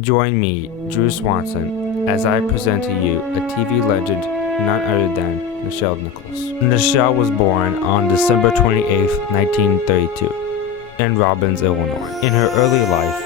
Join me, Drew Swanson, as I present to you a TV legend none other than Nichelle Nichols. Nichelle was born on December 28, 1932, in Robbins, Illinois. In her early life,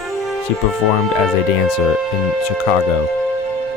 she performed as a dancer in Chicago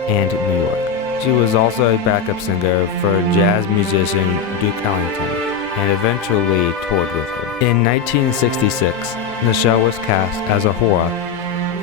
and New York. She was also a backup singer for jazz musician Duke Ellington, and eventually toured with him. In 1966, Nichelle was cast as Uhura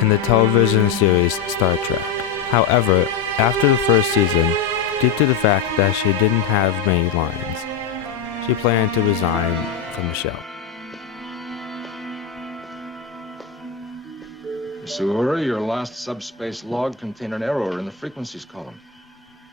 in the television series Star Trek. However, after the first season, due to the fact that she didn't have many lines, she planned to resign from the show. Miss Uhura, your last subspace log contained an error in the frequencies column.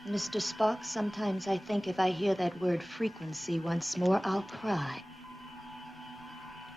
Mr. Spock, sometimes I think if I hear that word frequency once more, I'll cry.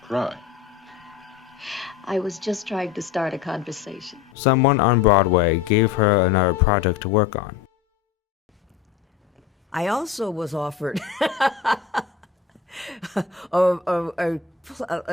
Cry? I was just trying to start a conversation. Someone on Broadway gave her another project to work on. I also was offered a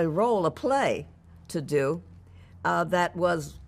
role, a play to do that was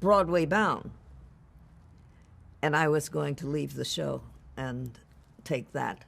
Broadway bound. And I was going to leave the show and take that.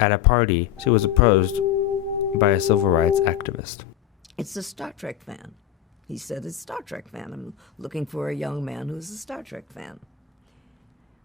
At a party, she was approached by a civil rights activist. It's a Star Trek fan. He said, it's a Star Trek fan. I'm looking for a young man who's a Star Trek fan.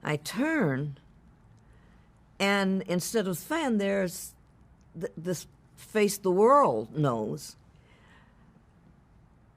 I turn, and instead of fan, there's this face the world knows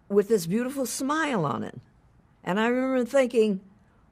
with this beautiful smile on it. And I remember thinking,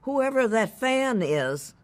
whoever that fan is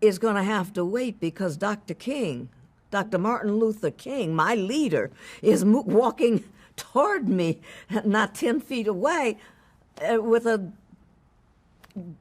going to have to wait, because Dr. Martin Luther King, my leader, is walking toward me, not 10 feet away, with a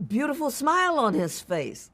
beautiful smile on his face.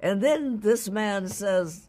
And then this man says,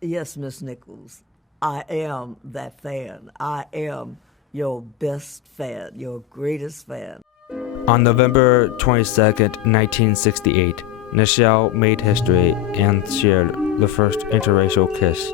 yes, Miss Nichols, I am that fan. I am your best fan, your greatest fan. On November 22nd, 1968, Nichelle made history and shared the first interracial kiss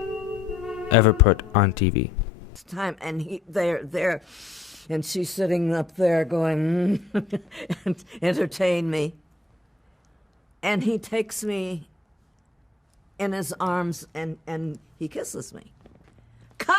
ever put on TV. It's time, and they're there, and she's sitting up there going, and entertain me. And he takes me in his arms, and he kisses me. Cut!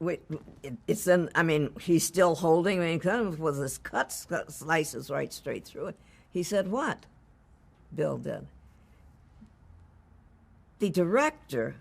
Wait, it's in, I mean, he's still holding me, kind of with his cut slices right straight through it. He said, what? Bill did. The director,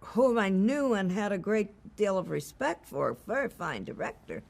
whom I knew and had a great deal of respect for, a very fine director,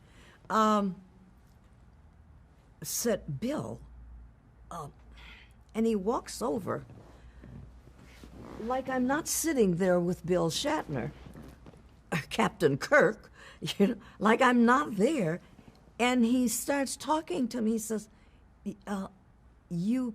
said, Bill, and he walks over like I'm not sitting there with Bill Shatner, Captain Kirk, like I'm not there. And he starts talking to me. He says, you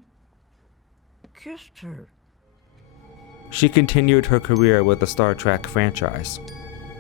kissed her. She continued her career with the Star Trek franchise.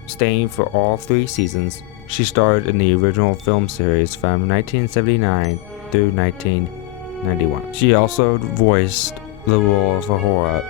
Staying for all 3 seasons, she starred in the original film series from 1979 through 1991. She also voiced the role of Uhura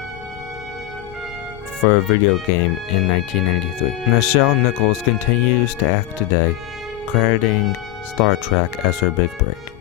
for a video game in 1993. Nichelle Nichols continues to act today, crediting Star Trek as her big break.